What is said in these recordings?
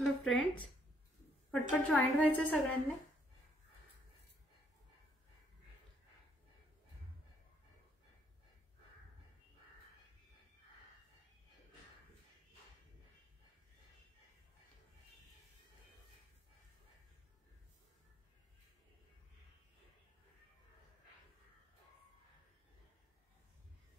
Hello friends, पटपट joint व्हायचं सगळ्यांनी।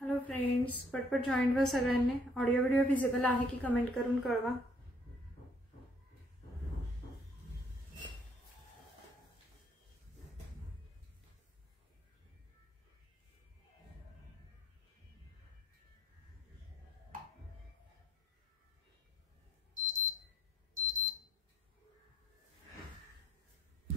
हॅलो फ्रेंड्स, पटपट जॉईंट व्हा सगळ्यांनी। ऑडिओ व्हिडिओ विजिबल आहे की कमेंट करून कळवा।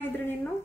मैत्रिणींनो,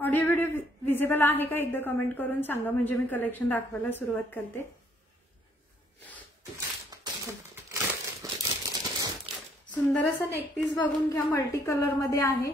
ऑडिओ व्हिडिओ विजिबल आहे का एकदा कमेंट करून सांगा, म्हणजे मी कलेक्शन दाखवायला सुरुवात करते। सुंदर असं नेक पीस बघून घ्या, मल्टी कलर मध्ये आहे,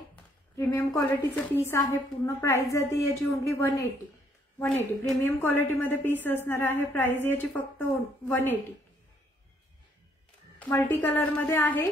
प्रीमियम क्वालिटीचे पीस आहे। पूर्ण प्राइस जाते याची ओनली 180 प्रीमियम क्वालिटी मध्ये पीस असणार आहे। प्राइस याची फक्त 180। मल्टी कलर मध्ये आहे,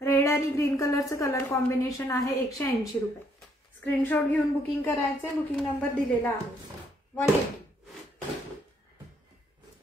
रेड आणि ग्रीन कलरचं कलर कॉम्बिनेशन आहे। 180 रुपये। स्क्रीनशॉट घेऊन बुकिंग करायचे, बुकिंग नंबर दिलेला आहे 180।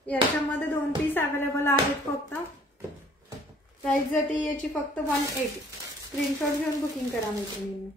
याच्यामध्ये 2 पीस अवेलेबल आहेत फक्त। प्राइस जाते याची फक्त 180। स्क्रीनशॉट घेऊन बुकिंग करा मैत्रिणींनी।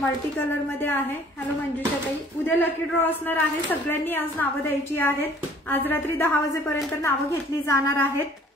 मल्टी कलर मध्ये आहे। हॅलो मंजुषा ताई, उद्या लकी ड्रॉ असणार आहे। सगळ्यांनी आज नावं द्यायची आहेत। आज रात्री 10 वाजेपर्यंत नावं घेतली जाणार आहेत।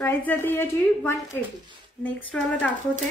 प्राइस जाते याची 180। नेक्स्ट वाला दाखवते।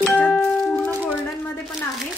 पूर्ण गोल्डन मध्ये पण आहे।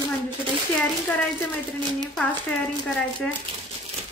मंजुषा ताई, शेअरिंग करायचं मैत्रिणींनी, फास्ट शेअरिंग करायचंय,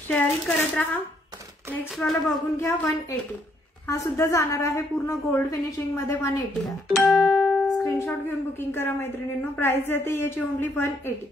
शेअरिंग करत राहा। नेक्स्ट वाला बघून घ्या 180। हा सुद्धा जाणार आहे पूर्ण गोल्ड फिनिशिंग मध्ये 180 ला। स्क्रीनशॉट घेऊन बुकिंग करा मैत्रिणींनो। प्राइस जाते याची ओनली 180।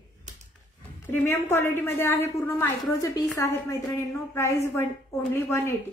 प्रीमियम क्वालिटी मध्ये आहे, पूर्ण मायक्रोचे पीस आहेत मैत्रिणींनो। Price only 180।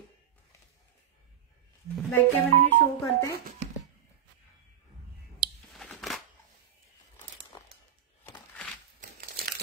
बॅक कॅमेराने शो करते।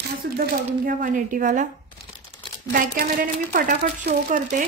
हा सुद्धा बघून घ्या 180 वाला। बॅक कॅमेराने मी फटाफट शो करते।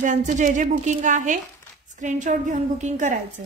ज्यांचं जे बुकिंग आहे स्क्रीनशॉट घेऊन बुकिंग करायचं।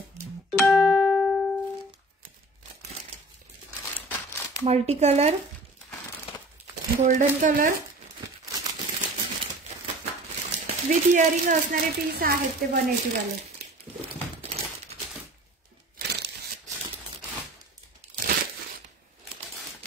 Multi colour, golden colour with earring असणारे पीस आहेत ते 180 वाले।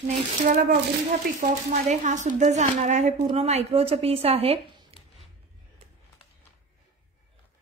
नेक्स्ट वाला बघून घ्या पिकॉक मध्ये। हा सुद्धा जाणार आहे, पूर्ण मायक्रोचा पीस आहे।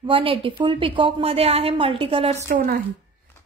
180 फुल पिकॉक मध्ये आहे। मल्टी कलर स्टोन आहे,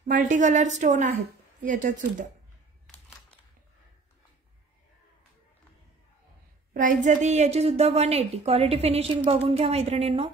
मल्टी कलर स्टोन आहेत याच्यात सुद्धा। प्राइस जाते याची सुद्धा 180। क्वालिटी फिनिशिंग बघून घ्या मैत्रिणींनो।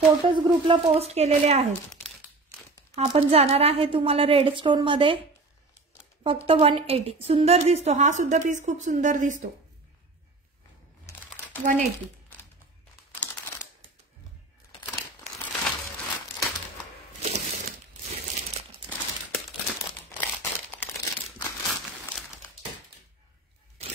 फोटोज ग्रुपला पोस्ट केलेले आहेत। हा पण जाणार आहे तुम्हाला रेड स्टोन मध्ये, फक्त 180। सुंदर दिसतो, हा सुद्धा पीस खूप सुंदर दिसतो। 180।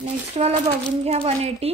नेक्स्ट वाला बघून घ्या 180।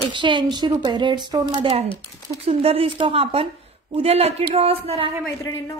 180 रुपये रेड स्टोन मध्ये आहे, खूप सुंदर दिसतो हा पण। उद्या लकी ड्रॉ असणार आहे मैत्रिणींनो।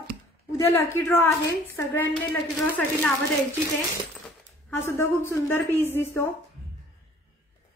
उद्या लकी ड्रॉ आहे, सगळ्यांनी लकी ड्रॉ साठी नावं द्यायची ते। हा सुद्धा खूप सुंदर पीस दिसतो,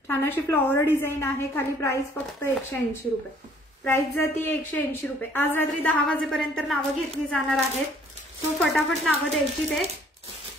छान अशी फ्लॉवर डिझाइन आहे। खाली प्राइस फक्त 180 रुपये। प्राइस जाती 180 रुपये। आज रात्री 10 वाजेपर्यंत नावं घेतली जाणार आहेत, सो फटाफट नावं द्यायची। ते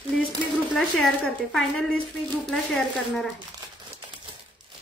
लिस्ट मी ग्रुपला शेअर करते, फायनल लिस्ट मी ग्रुपला शेअर करणार आहे।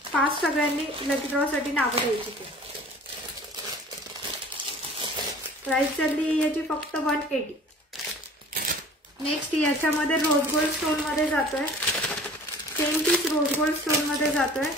फास्ट सगळ्यांनी लकी ड्रॉ साठी नावं द्यायची। ते प्राइस चालली याची फक्त 180। नेक्स्ट याच्यामध्ये रोज गोल्ड स्टोन मध्ये जातोय, same piece rose gold stone मध्ये जातोय,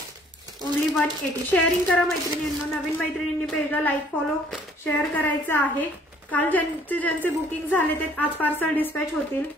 ओनली 180। शेअरिंग करा मैत्रिणींनो, नवीन मैत्रिणींनी पेजला लाईक फॉलो शेअर करायचं आहे। काल ज्यांचे बुकिंग झाले ते आज पार्सल डिस्पॅच होतील।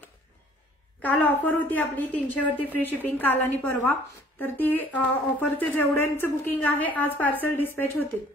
काल ऑफर होती आपली 300 वरती फ्री शिपिंग, काल आणि परवा, तर ती ऑफरचे जेवढ्यांचं बुकिंग आहे आज पार्सल डिस्पॅच होतील।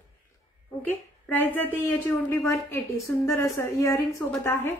ओके, प्राइस जाते याची ओनली 180। सुंदर असं इयरिंग सोबत आहे,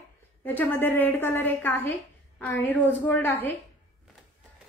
याच्यामध्ये रेड कलर एक आहे आणि रोज गोल्ड आहे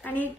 आणि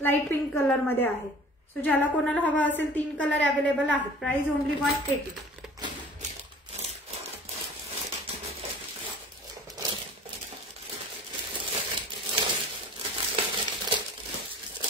लाईट पिंक कलर मध्ये आहे। सो ज्याला कोणाला हवा असेल 3 कलर अवेलेबल आहेत। Price only 180।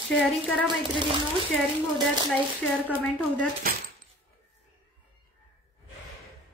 शेअरिंग करा मैत्रिणींनो, शेअरिंग होऊ द्यात, लाईक शेअर कमेंट होऊ द्यात,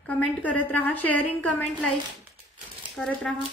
कमेंट करत राहा, शेअरिंग कमेंट लाईक करत राहा।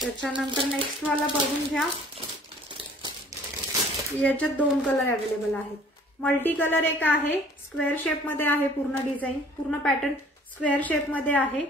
त्याच्यानंतर नेक्स्ट वाला बघून घ्या, याच्यात 2 कलर अवेलेबल आहेत। मल्टी कलर एक आहे, स्क्वेअर शेप मध्ये आहे, पूर्ण डिझाईन पूर्ण पॅटर्न स्क्वेअर शेप मध्ये आहे।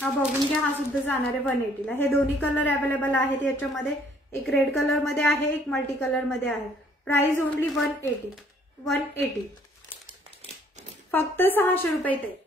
हा बघून घ्या, हा सुद्धा जाणार आहे 180 ला। हे दोन्ही कलर अवेलेबल आहेत याच्यामध्ये, एक रेड कलर मध्ये आहे, एक मल्टी कलर मध्ये आहे। प्राइस ओनली 180 फक्त 600 रुपये। ते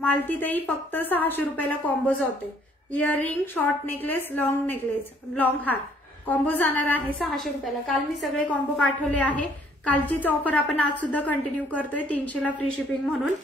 मालती ताई फक्त 600 रुपयाला कॉम्बो जाते। इयरिंग, शॉर्ट नेकलेस, लॉंग हार कॉम्बो जाणार आहे 600 रुपयाला। काल मी सगळे कॉम्बो पाठवले आहे, कालचीच ऑफर आपण आज सुद्धा कंटिन्यू करतोय 300 ला फ्री शिपिंग म्हणून।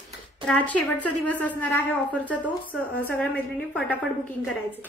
तर आज शेवटचा दिवस असणार आहे ऑफरचा, तो सगळ्या मैत्रिणी फटाफट बुकिंग करायचे।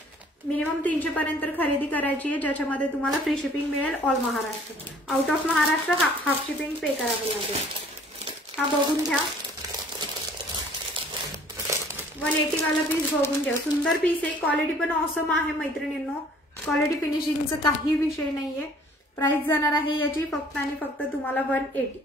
मिनिमम 300 पर्यंत खरेदी करायची आहे, ज्याच्यामध्ये तुम्हाला फ्री शिपिंग मिळेल all Maharashtra. Out of Maharashtra half shipping pay करावं लागेल। हा बघून घ्या, 180 वाला पीस बघून घ्या, सुंदर पीस आहे, क्वालिटी पण ऑसम आहे मैत्रिणींनो, क्वालिटी फिनिशिंगचा काही विषय नाहीये। प्राइस जाणार आहे याची फक्त आणि फक्त तुम्हाला 180।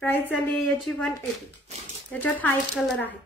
प्राइस झाली आहे याची 180। याच्यात हा एक कलर आहे,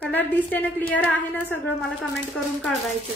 कलर दिसते ना, क्लिअर आहे ना सगळं, मला कमेंट करून कळवायचं।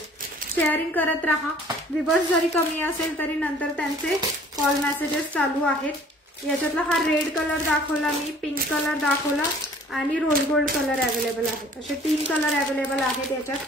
शेअरिंग करत राहा, दिवस जरी कमी असेल तरी नंतर त्यांचे कॉल मेसेजेस चालू आहेत। याच्यातला हा रेड कलर दाखवला मी, पिंक कलर दाखवला आणि रोज गोल्ड कलर अवेलेबल आहे। असे 3 कलर अवेलेबल आहेत याच्यात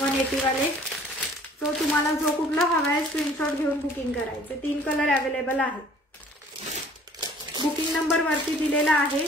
180 वाले। तो तुम्हाला जो कुठला हवा आहे स्क्रीनशॉट घेऊन बुकिंग करायचे। 3 कलर अवेलेबल आहेत, बुकिंग नंबर वरती दिलेला आहे।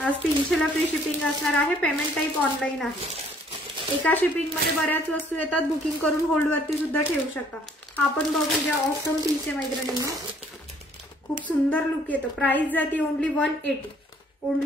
आज 300 ला फ्री शिपिंग असणार आहे, पेमेंट टाइप ऑनलाईन आहे। एका शिपिंग मध्ये बऱ्याच वस्तू येतात, बुकिंग करून होल्ड वरती सुद्धा ठेवू शकता। आपण बघू ज्या ऑसम पीस आहे मैत्रिणींनो, खूप सुंदर लुक येतो। प्राइस जाते ओनली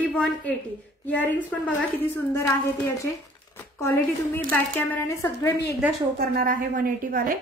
180। इयरिंग्स पण बघा किती सुंदर आहेत याचे, क्वालिटी तुम्ही बॅक कॅमेराने सगळे मी एकदा शो करणार आहे 180 वाले।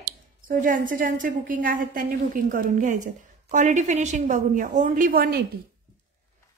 सो ज्यांचे बुकिंग आहेत त्यांनी बुकिंग करून घ्यायचे। क्वालिटी फिनिशिंग बघून घ्या, ओनली 180।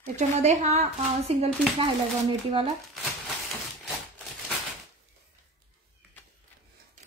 याच्यामध्ये हा सिंगल पीस राहिला 180 वाला,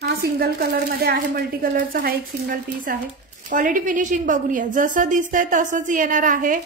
हा सिंगल कलर मध्ये आहे, मल्टी कलरचा हा एक सिंगल पीस आहे। क्वालिटी फिनिशिंग बघून घ्या, जसं दिसतंय तसंच येणार आहे,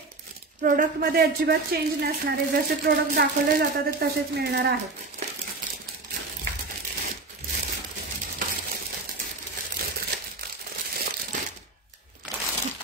प्रोडक्ट मध्ये अजिबात चेंज नसणार आहे, जसे प्रोडक्ट दाखवले जातात ते तसेच मिळणार आहे।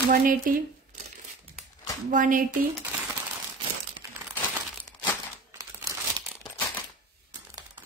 वन एटी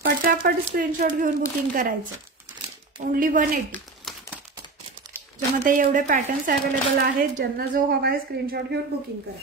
पटापट स्क्रीनशॉट घेऊन बुकिंग करायचं, ओनली 180। ज्यामध्ये एवढे पॅटर्न्स अवेलेबल आहेत, ज्यांना जो हवा आहे स्क्रीनशॉट घेऊन बुकिंग करा।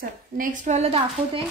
चल नेक्स्ट वाला दाखवते,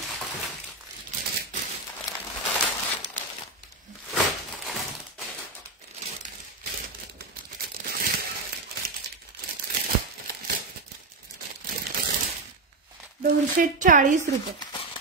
₹240।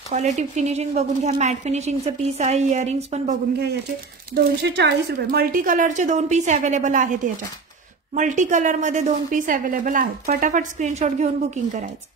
क्वालिटी फिनिशिंग बघून घ्या, मॅट फिनिशिंगचं पीस आहे, इयरिंग्स पण बघून घ्या याचे, ₹240। मल्टी कलरचे 2 पीस अवेलेबल आहेत याच्यात, मल्टी कलर मध्ये 2 पीस अवेलेबल आहेत। फटाफट स्क्रीनशॉट घेऊन बुकिंग करायचं।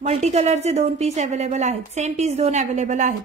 मल्टी कलरचे 2 पीस अवेलेबल आहेत, सेम पीस 2 अवेलेबल आहेत,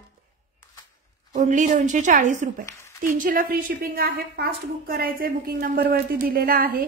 ओनली ₹240। 300 ला फ्री शिपिंग आहे, फास्ट बुक करायचे, बुकिंग नंबर वरती दिलेला आहे।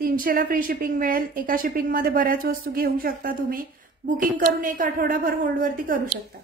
300 ला फ्री शिपिंग मिळेल, एका शिपिंग मध्ये बऱ्याच वस्तू घेऊ शकता तुम्ही। बुकिंग करून 1 आठवडाभर होल्डवरती करू शकता.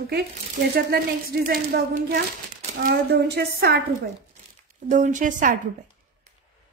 ओके, याच्यातलं नेक्स्ट डिझाईन बघून घ्या. 260 रुपये. 260 रुपये.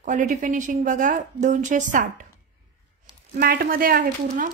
क्वालिटी फिनिशिंग बघा, 260. मॅटमध्ये आहे पूर्ण.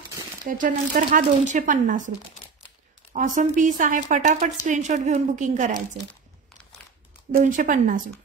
त्याच्यानंतर हा 250 रुपये. ऑसम पीस आहे. फटाफट स्क्रीनशॉट घेऊन बुकिंग करायचं. 250 रुपये.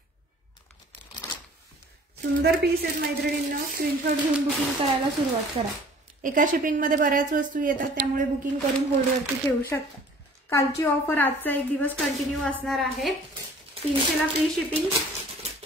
सुंदर पीस आहेत मैत्रिणींना. स्क्रीनशॉट घेऊन बुकिंग करायला सुरुवात करा. एका शिपिंगमध्ये बऱ्याच वस्तू येतात, त्यामुळे बुकिंग करून होल्डवरती ठेवू शकता. कालची ऑफर आजचा एक दिवस कंटिन्यू असणार आहे. 300ला free shipping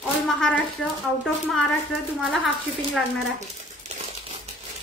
all Maharashtra. Out of Maharashtra तुम्हाला हाफ शिपिंग लागणार आहे.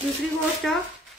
दुसरी गोष्ट,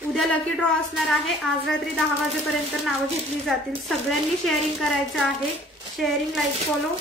उद्या लकी ड्रॉ असणार आहे. आज रात्री 10 वाजेपर्यंत नावं घेतली जातील. सगळ्यांनी शेअरिंग करायचं आहे. शेअरिंग, लाईक, फॉलो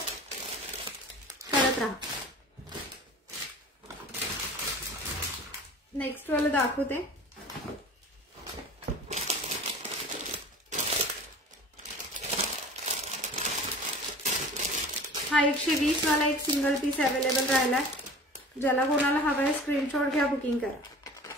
करत राहा. नेक्स्ट वाला दाखवते. हा 120 वाला एक सिंगल पीस अवेलेबल राहिला. ज्याला कोणाला हवाय स्क्रीनशॉट घ्या, बुकिंग करा.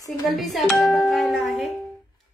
सिंगल पीस अवेलेबल राहिला आहे.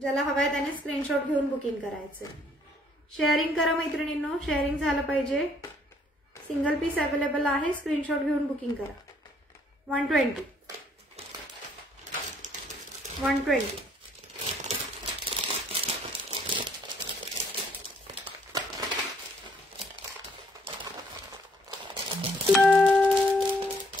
ज्याला हवाय त्याने स्क्रीनशॉट घेऊन बुकिंग करायचं. शेअरिंग करा मैत्रिणींनो, शेअरिंग झालं पाहिजे. सिंगल पीस अवेलेबल आहे. स्क्रीनशॉट घेऊन बुकिंग करा. 120.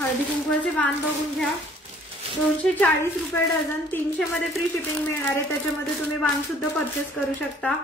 हळदी कुंकवाचे वाण बघून घ्या. 240 रुपये डझन. 300 मध्ये फ्री शिपिंग मिळणार आहे. त्याच्यामध्ये तुम्ही वाण सुद्धा परचेस करू शकता.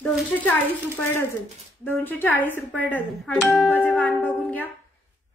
240 रुपये डझन. 240 रुपये डझन. हळदी कुंकवाचे वाण बघून घ्या.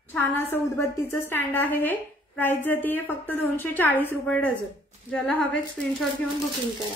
छान असं उदबत्तीचं स्टँड आहे हे. प्राइस जाते फक्त 240 रुपये डझन. ज्याला हवे स्क्रीनशॉट घेऊन बुकिंग करा.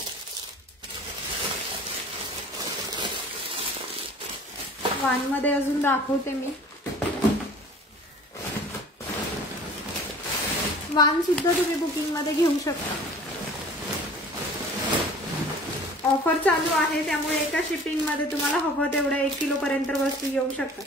वाण मध्ये अजून दाखवते मी. वाण सुद्धा तुम्ही बुकिंग मध्ये घेऊ शकता. ऑफर चालू आहे, त्यामुळे एका शिपिंग मध्ये तुम्हाला हवं तेवढ्या 1 किलो पर्यंत वस्तू येऊ शकतात.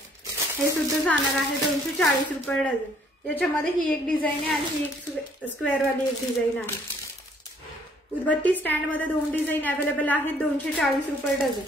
हे सुद्धा जाणार आहे 240 रुपये डझन. याच्यामध्ये ही एक डिझाईन आहे आणि ही एक स्क्वेअर वाली एक डिझाईन आहे. उदबत्ती स्टँड मध्ये 2 डिझाईन अवेलेबल आहेत. 240 रुपये डझन.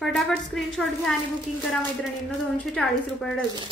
फटाफट स्क्रीनशॉट घ्या आणि बुकिंग करा मैत्रिणींनो. 240 रुपये डझन.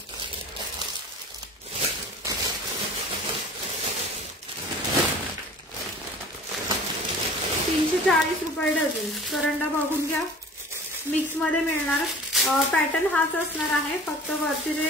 ₹340 डझन. करंडा बघून घ्या. मिक्स मध्ये मिळणार. पॅटर्न हाच असणार आहे, फक्त वरचे जे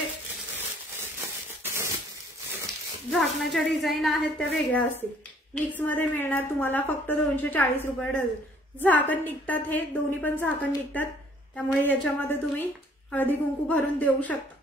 झाकणाच्या डिझाईन आहेत त्या वेगळ्या असतील. मिक्स मध्ये मिळणार तुम्हाला फक्त 240 रुपये डझन. झाकण निघतात, हे दोन्ही पण झाकण निघतात, त्यामुळे याच्यामध्ये तुम्ही हळदी कुंकू भरून देऊ शकता.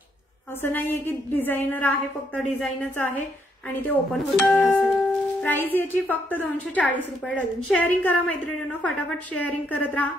असं नाहीये की डिझायनर आहे, फक्त डिझाईनच आहे आणि ते ओपन होत नाही असं. प्राइस याची फक्त 240 रुपये डझन. शेअरिंग करा मैत्रिणींनो, फटाफट शेअरिंग करत राहा.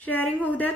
शेअरिंग होऊ द्यात.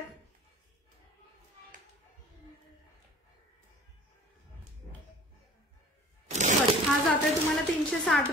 हा जातोय तुम्हाला 340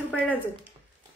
रुपये डझन.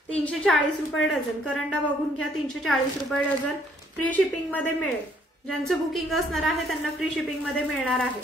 340 रुपये डझन. करंडा बघून घ्या. 340 रुपये डझन. फ्री शिपिंग मध्ये मिळेल. ज्यांचं बुकिंग असणार आहे त्यांना फ्री शिपिंग मध्ये मिळणार आहे.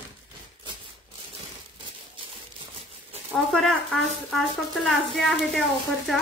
ऑफर आज फक्त लास्ट डे आहे त्या ऑफरचा,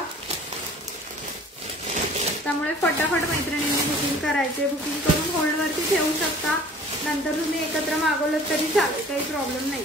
त्यामुळे फटाफट मैत्रिणींनी बुकिंग करायचे. बुकिंग करून होल्डवरती ठेवू शकता. नंतर तुम्ही एकत्र मागवलं तरी चालेल, काही प्रॉब्लेम नाही.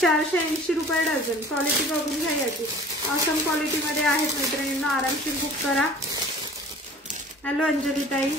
480 रुपये डझन. क्वालिटी बघून घ्या याची. ऑसम क्वालिटी मध्ये आहेत मैत्रिणींना. आरामशीर बुक करा. हॅलो अंजली ताई.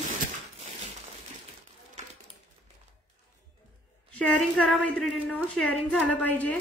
शेअरिंग करा मैत्रिणींनो, शेअरिंग झालं पाहिजे.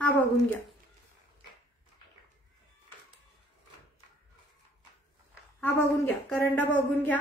हा बघून घ्या. हा बघून घ्या. करंडा बघून घ्या.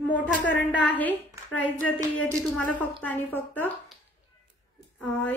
मोठा करंडा आहे. प्राइस जाते याची तुम्हाला फक्त आणि फक्त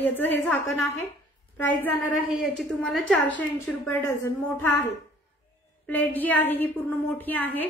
याचं हे झाकण आहे. प्राइस जाणार आहे याची तुम्हाला 480 रुपये डझन. मोठा आहे. प्लेट जी आहे ही पूर्ण मोठी आहे.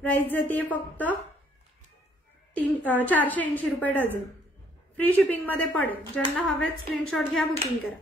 प्राइस जाते फक्त 480 रुपये डझन. फ्री शिपिंग मध्ये पडेल. ज्यांना हवेत स्क्रीनशॉट घ्या, बुकिंग करा.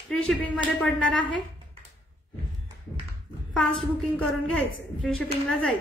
फ्री शिपिंग मध्ये पडणार आहे. फास्ट बुकिंग करून घ्यायचं, फ्री शिपिंगला जाईल.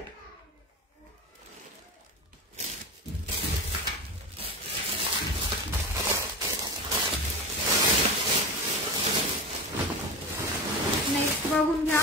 नेक्स्ट बघून घ्या.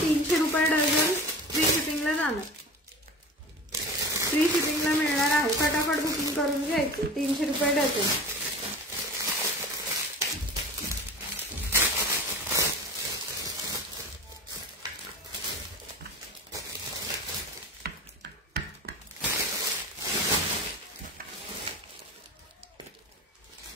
300 रुपये डझन फ्री शिपिंगला जाणार. फ्री शिपिंगला मिळणार आहे. फटाफट बुकिंग करून घ्यायचे. 300 रुपये डझन.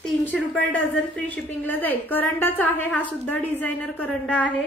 ₹300 डझन फ्री शिपिंगला जाईल. करंडाच आहे हा सुद्धा, डिझायनर करंडा आहे.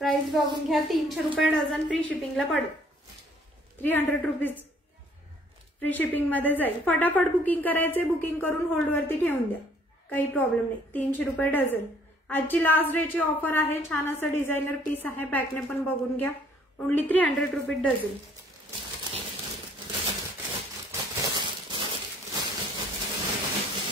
प्राइस बघून घ्या. ₹300 डझन फ्री शिपिंगला पडेल. 300 रुपीज फ्री शिपिंग मध्ये जाईल. फटाफट बुकिंग करायचे. बुकिंग करून होल्ड वरती ठेवून द्या, काही प्रॉब्लेम नाही. ₹300 डझन. आजची लास्ट डे ची ऑफर आहे. छान असं डिझायनर पीस आहे. बॅकने पण बघून घ्या. Only 300 rupees dozen.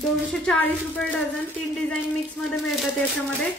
₹240 dozen. 3 design mix मध्ये मिळतात याच्यामध्ये.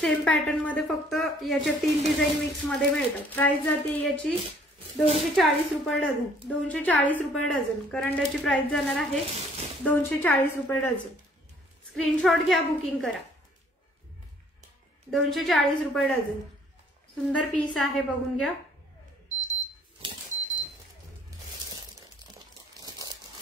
सेम पॅटर्न मध्ये, फक्त याच्या 3 डिझाईन मिक्स मध्ये मिळतात. प्राइस जाते याची ₹240 डझन. ₹240 डझन. करंड्याची प्राइस जाणार आहे ₹240 डझन. स्क्रीनशॉट घ्या, बुकिंग करा. ₹240 डझन. सुंदर पीस आहे, बघून घ्या.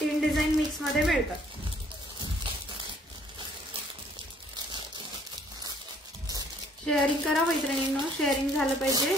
3 डिझाईन मिक्स मध्ये मिळतात. शेअरिंग करा मैत्रिणींनो, शेअरिंग झालं पाहिजे.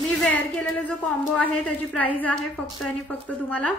मी वेअर केलेला जो कॉम्बो आहे त्याची प्राइस आहे फक्त आणि फक्त तुम्हाला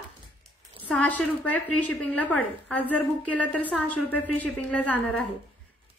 ₹600 फ्री शिपिंगला पडेल. आज जर बुक केलं तर ₹600 फ्री शिपिंगला जाणार आहे.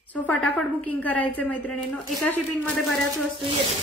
सो फटाफट बुकिंग करायचं मैत्रिणींनो. एका शिपिंग मध्ये बऱ्याच वस्तू येतात.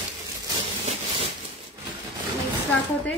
नेक्स्ट दाखवते.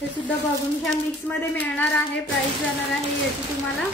हे सुद्धा बघून घ्या. मिक्स मध्ये मिळणार आहे. प्राइस जाणार आहे याची तुम्हाला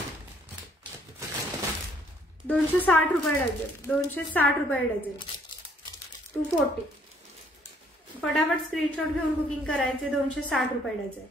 ₹260 डझन. ₹260 डझन. 240. फटाफट स्क्रीनशॉट घेऊन बुकिंग करायचे. ₹260 डझन.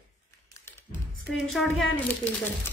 स्क्रीनशॉट घ्या आणि बुकिंग करा.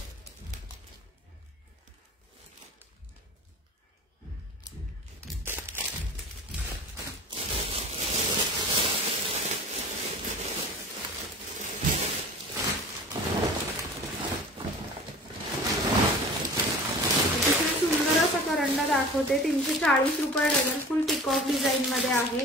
दाखवते. ₹340 डझन. फुल पिकॉक डिझाईन मध्ये आहे.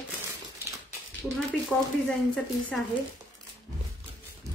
पूर्ण पिकॉक डिझाईनचा पीस आहे.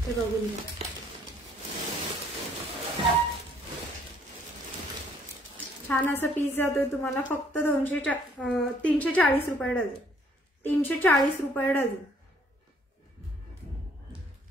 ते बघून घ्या. छान असा पीस जातोय तुम्हाला. फक्त ₹340 डझन. ₹340 डझन.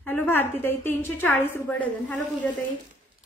हॅलो भारती ताई. ₹340 डझन. हॅलो पूजा ताई.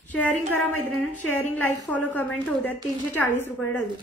शेअरिंग करा मैत्रिणी. शेअरिंग, लाईक, फॉलो, कमेंट होऊ द्या. ₹340 डझन.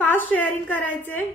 फास्ट शेअरिंग करायचे.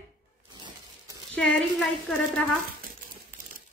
शेअरिंग, लाईक करत राहा.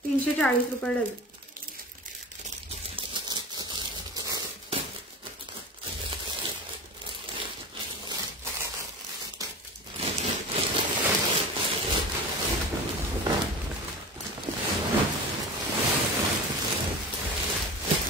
₹340 डझन.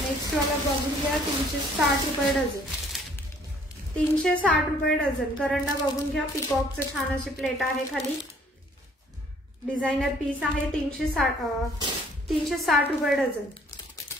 नेक्स्ट वाला बघून घ्या. ₹360 डझन. ₹360 डझन. करंडा बघून घ्या. पिकॉकचं छान अशी प्लेट आहे खाली. डिझायनर पीस आहे. ₹360 डझन.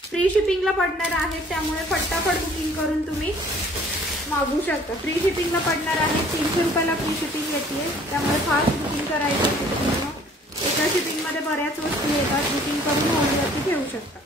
फ्री शिपिंगला पडणार आहे, त्यामुळे फटाफट बुकिंग करून तुम्ही मागवू शकता. फ्री शिपिंगला पडणार आहे. ₹300 फ्री शिपिंग येते, त्यामुळे फास्ट बुकिंग करायचं. एका शिपिंग मध्ये बऱ्याच वस्तू येतात. बुकिंग करून होल्डवरती ठेवू शकता.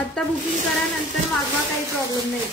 आता बुकिंग करा, नंतर मागवा, काही प्रॉब्लेम नाही.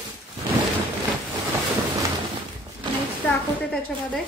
नेक्स्ट दाखवते त्याच्यामध्ये.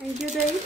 थैंक यू ताई.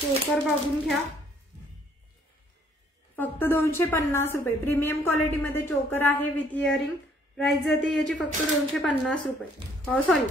चोकर बघून घ्या, फक्त 250 रुपये. प्रीमियम क्वालिटी मध्ये चोकर आहे विथ इयरिंग. प्राइस जाते याची फक्त 250 रुपये. सॉरी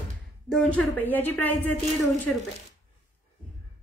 200 रुपये. याची प्राइस जाते 200 रुपये.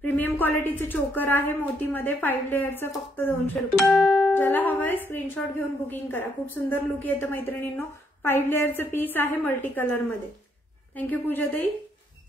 प्रीमियम क्वालिटीचे चोकर आहे मोतीमध्ये 5 लेअरचं, फक्त 200 रुपये. ज्याला हवंय स्क्रीनशॉट घेऊन बुकिंग करा. खूप सुंदर लुक येतं मैत्रिणींनो. 5 लेअरचं पीस आहे मल्टी कलर मध्ये. थँक्यू पूजाताई.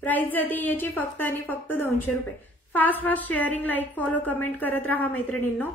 प्राइस जाते याची फक्त आणि फक्त 200 रुपये. Fast sharing, like, follow, comment करत राहा मैत्रिणींनो.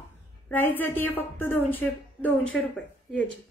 प्राइस जाते फक्त 200 रुपये याची.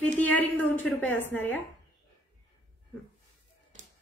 विथ इयरिंग 200 रुपये असणार या.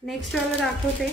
नेक्स्ट वाला दाखवते.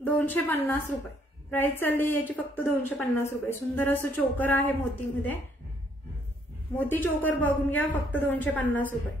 ₹250. प्राइस चालली याची फक्त 250 रुपये. सुंदर असं चोकर आहे मोतीमध्ये. मोती चोकर बघून घ्या, फक्त 250 रुपये.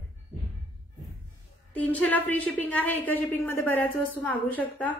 300 ला फ्री शिपिंग आहे. एका शिपिंग मध्ये बऱ्याच वस्तू मागू शकता.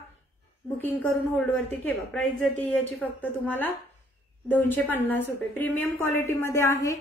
बुकिंग करून होल्ड वरती ठेवा. प्राइस जाते याची फक्त तुम्हाला 250 रुपये. प्रीमियम क्वालिटी मध्ये आहे.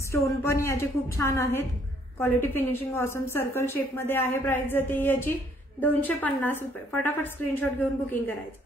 स्टोन पण याचे खूप छान आहेत. Quality finishing awesome. Circle shape मध्ये आहे. प्राइस जाते याची 250 रुपये. फटाफट स्क्रीनशॉट घेऊन बुकिंग करायचं.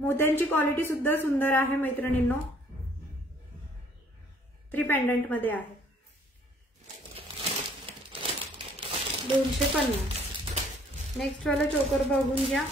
मोत्यांची क्वालिटी सुद्धा सुंदर आहे मैत्रिणींनो. 3 पेंडंट मध्ये आहे. 250. नेक्स्ट वाला चोकर बघून घ्या.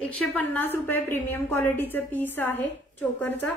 150 रुपये. प्रीमियम क्वालिटीचा पीस आहे चोकरचा.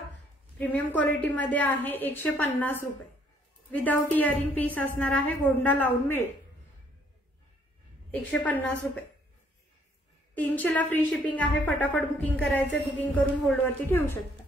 प्रीमियम क्वालिटी मध्ये आहे. 150 रुपये. विदाउट इयरिंग पीस असणार आहे. गोंडा लावून मिळेल. 150 रुपये. 300 ला फ्री शिपिंग आहे. फटाफट बुकिंग करायचं. बुकिंग करून होल्ड वरती ठेवू शकता.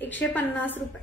150 रुपये.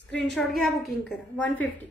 स्क्रीनशॉट घ्या, बुकिंग करा. 150.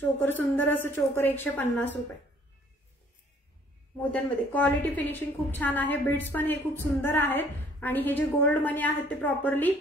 चोकर सुंदर असं चोकर 150 रुपये. मोत्यांमध्ये क्वालिटी फिनिशिंग खूप छान आहे. बीड्स पण हे खूप सुंदर आहेत आणि हे जे गोल्ड मनी आहेत ते प्रॉपरली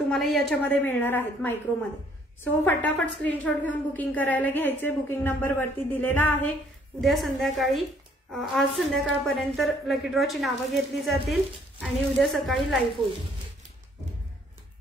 तुम्हाला याच्यामध्ये मिळणार आहेत मायक्रोमध्ये. सो फटाफट स्क्रीनशॉट घेऊन बुकिंग करायला घ्यायचे. बुकिंग नंबर वरती दिलेला आहे. उद्या संध्याकाळी आज संध्याकाळपर्यंत लकी ड्रॉची नावं घेतली जातील आणि उद्या सकाळी लाईव्ह होईल.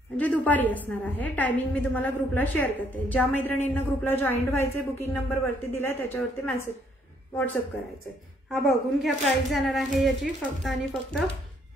म्हणजे दुपारी असणार आहे. टायमिंग मी तुम्हाला ग्रुपला शेअर करते. ज्या मैत्रिणींना ग्रुपला जॉईन व्हायचे, बुकिंग नंबर वरती दिलाय त्याच्यावरती मेसेज व्हॉट्सअप करायचे. हा बघून घ्या. प्राइस जाणार आहे याची फक्त आणि फक्त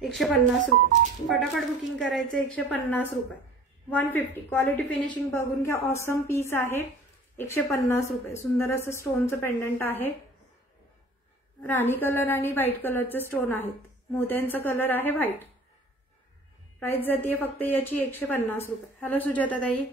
150 रुपये. फटाफट बुकिंग करायचं. 150 रुपये. 150. क्वालिटी फिनिशिंग बघून घ्या. ऑसम पीस आहे. 150 रुपये. सुंदर असं स्टोनचं पेंडंट आहे. राणी कलर आणि व्हाईट कलरचे स्टोन आहेत. मोत्यांचा कलर आहे व्हाईट. प्राइस जाते फक्त याची 150 रुपये. हॅलो सुजाता ताई.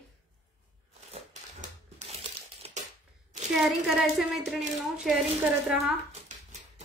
शेअरिंग करायचे मैत्रिणींनो. शेअरिंग करत राहा.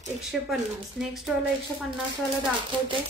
150. नेक्स्ट वाला 150 वाला दाखवते.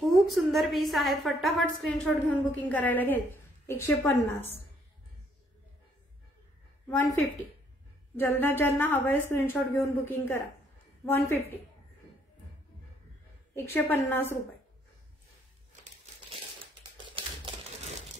खूप सुंदर पीस आहेत. फटाफट स्क्रीनशॉट घेऊन बुकिंग करायला घ्यायचे. 150. 150. ज्यांना हवंय स्क्रीनशॉट घेऊन बुकिंग करा. 150. 150 रुपये.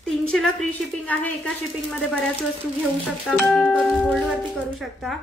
300 ला फ्री शिपिंग आहे. एका शिपिंग मध्ये बऱ्याच वस्तू घेऊ शकता. बुकिंग करून गोल्ड वरती करू शकता.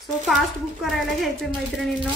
सो फास्ट बुक करायला घ्यायचे मैत्रिणींनो.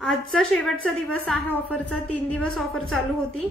आजचा शेवटचा दिवस आहे ऑफरचा. 3 दिवस ऑफर चालू होती.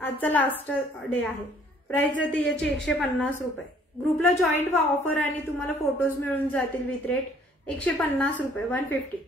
आजचा लास्ट डे आहे. प्राइस जाते याची 150 रुपये. ग्रुपला जॉईंट व्हा. ऑफर आणि तुम्हाला फोटोज मिळून जातील विथ रेट. 150 रुपये. 150.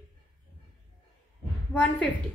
150.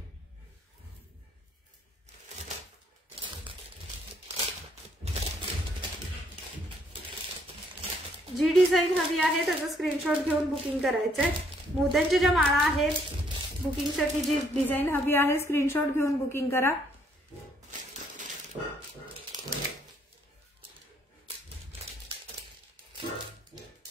जी डिझाईन हवी आहे त्याचा स्क्रीनशॉट घेऊन बुकिंग करायचंय. मोत्यांच्या ज्या माळा आहेत बुकिंगसाठी जी डिझाईन हवी आहे स्क्रीनशॉट घेऊन बुकिंग करा.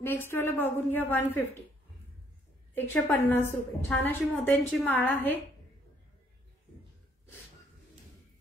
नेक्स्ट वाला बघून घ्या. 150. 150 रुपये. छान अशी मोत्यांची माळ आहे.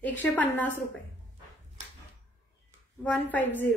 150 रुपये. 150.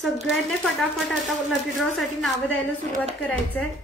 सगळ्यांनी फटाफट आता लकी ड्रॉ साठी नावं द्यायला सुरुवात करायचंय।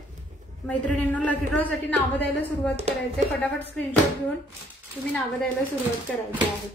मैत्रिणींनो लकी ड्रॉ साठी नावं द्यायला सुरुवात करायचंय। फटाफट स्क्रीनशॉट घेऊन तुम्ही नावं द्यायला सुरुवात करायची आहे।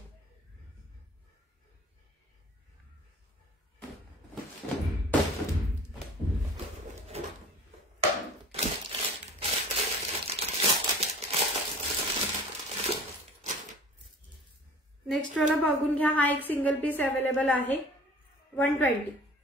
नेक्स्ट वाला बघून घ्या। हा एक सिंगल पीस अवेलेबल आहे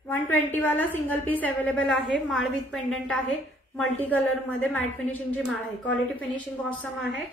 120 वाला सिंगल पीस अवेलेबल आहे। माळ विथ पेंडंट आहे, मल्टी कलर मध्ये मॅट फिनिशिंगची माळ आहे। क्वालिटी फिनिशिंग ऑसम आहे।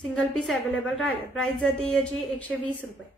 सिंगल पीस अवेलेबल राहील। प्राइस जाते याची 120 रुपये।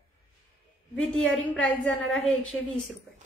विथ इयरिंग प्राइस जाणार आहे 120 रुपये।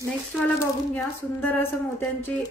नेक्स्ट वाला बघून घ्या। सुंदर असं मोत्यांची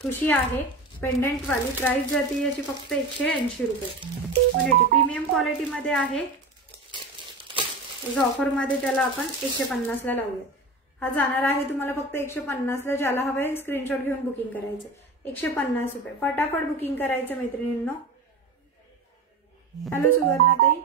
ठुशी आहे पेंडंट वाली। प्राइस जाते याची फक्त 180 रुपये। प्रीमियम क्वालिटी मध्ये आहे। ऑफर मध्ये त्याला आपण 150 ला लावूया। हा जाणार आहे तुम्हाला फक्त 150 ला। ज्याला हवंय स्क्रीनशॉट घेऊन बुकिंग करायचं। 150 रुपये। फटाफट बुकिंग करायचं मैत्रिणींनो। हॅलो सुवर्णाताई,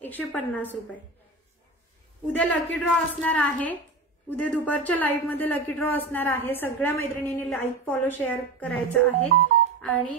150 रुपये। उद्या लकी ड्रॉ असणार आहे। उद्या दुपारच्या लाईव्ह मध्ये लकी ड्रॉ असणार आहे। सगळ्या मैत्रिणींनी लाईक फॉलो शेअर करायचं आहे आणि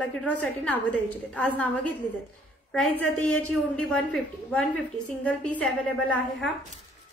लकी ड्रॉ साठी नावं द्यायची आहेत। आज नावं घेतली जातात। प्राइस जाते याची ओनली 150 सिंगल पीस अवेलेबल आहे हा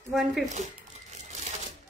150।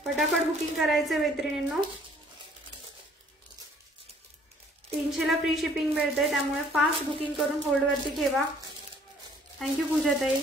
फटाफट बुकिंग करायचं मैत्रिणींनो। 300 ला फ्री शिपिंग मिळते, त्यामुळे फास्ट बुकिंग करून होल्ड वरती ठेवा। थँक्यू पूजाताई।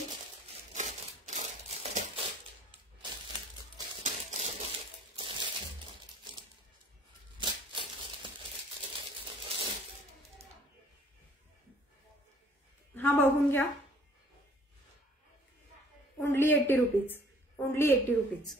हा बघून घ्या। Only 80 rupees. Only 80 rupees.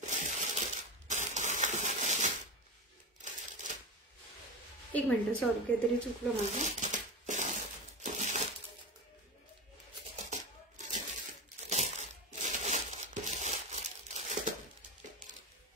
एक मिनिट, सॉरी काहीतरी चुकलं माझं।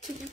ठीक आहे,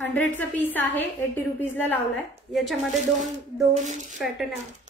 100चा पीस आहे, 80 रुपीजला लावलाय। याच्यामध्ये दोन पॅटर्न आहे।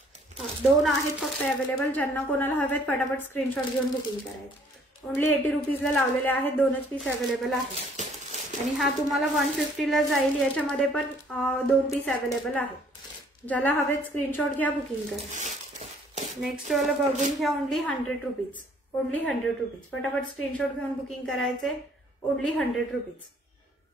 दोन आहेत फक्त अवेलेबल। ज्यांना कोणाला हवेत फटाफट स्क्रीनशॉट घेऊन बुकिंग करायचं। ओनली 80 रुपीजला लावलेले आहेत। दोनच पीस अवेलेबल आहेत आणि हा तुम्हाला 150 ला जाईल। याच्यामध्ये पण 2 पीस अवेलेबल आहेत। ज्याला हवेत स्क्रीनशॉट घ्या, बुकिंग करा। नेक्स्ट वाला बघून घ्या। Only 100 rupees. Only 100 rupees. फटाफट स्क्रीनशॉट घेऊन बुकिंग करायचे। Only 100 rupees.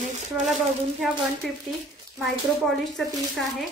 नेक्स्ट वाला बघून घ्या। 150 मायक्रो पॉलिशचा पीस आहे।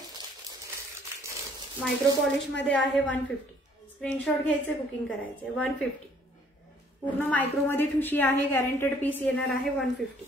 मायक्रो पॉलिश मध्ये आहे 150। स्क्रीनशॉट घ्यायचे, बुकिंग करायचे। 150 पूर्ण मायक्रो मध्ये ठुशी आहे। गॅरंटेड पीस येणार आहे 150।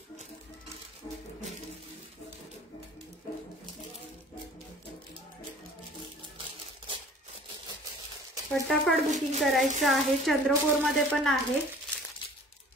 फटाफट बुकिंग करायचं आहे। चंद्रकोर मध्ये पण आहे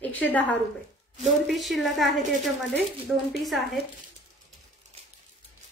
110 रुपये। 2 पीस शिल्लक आहेत याच्यामध्ये। 2 पीस आहेत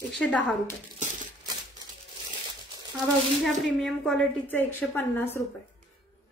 110 रुपये। हा बघून घ्या। प्रीमियम क्वालिटीचे 150 रुपये।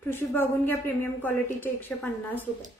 ठुशी बघून घ्या। प्रीमियम क्वालिटीचे 150 रुपये।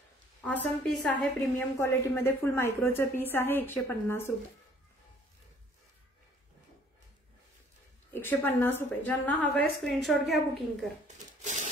ऑसम पीस आहे। प्रीमियम क्वालिटी मध्ये फुल मायक्रोचा पीस आहे 150 रुपये। 150 रुपये। ज्यांना हवंय स्क्रीनशॉट घ्या, बुकिंग करा।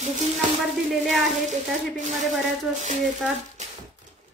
बुकिंग नंबर दिलेले आहेत। एका शिपिंग मध्ये बऱ्याच वस्तू येतात।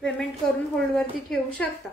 पेमेंट करून होल्ड वरती ठेवू शकता।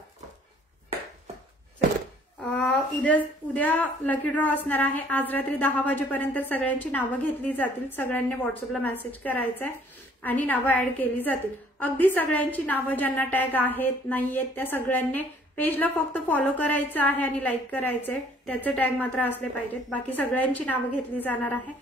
उद्या लकी ड्रॉ असणार आहे। आज रात्री 10 वाजेपर्यंत सगळ्यांची नावं घेतली जातील। सगळ्यांनी व्हॉट्सअपला मेसेज करायचा आहे आणि नावं ऍड केली जातील। अगदी सगळ्यांची नावं ज्यांना टॅग आहेत नाहीयेत त्या सगळ्यांनी पेजला फक्त फॉलो करायचं आहे आणि लाईक करायचंय। त्याचे टॅग मात्र असले पाहिजेत। बाकी सगळ्यांची नावं घेतली जाणार आहे।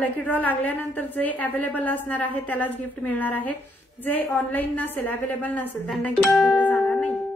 लकी ड्रॉ लागल्यानंतर जे अवेलेबल असणार आहे त्यालाच गिफ्ट मिळणार आहे। जे ऑनलाईन नसेल, अवेलेबल नसेल त्यांना गिफ्ट दिलं जाणार नाही।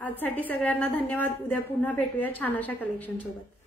आजसाठी सगळ्यांना धन्यवाद। उद्या पुन्हा भेटूया छान अशा कलेक्शन सोबत।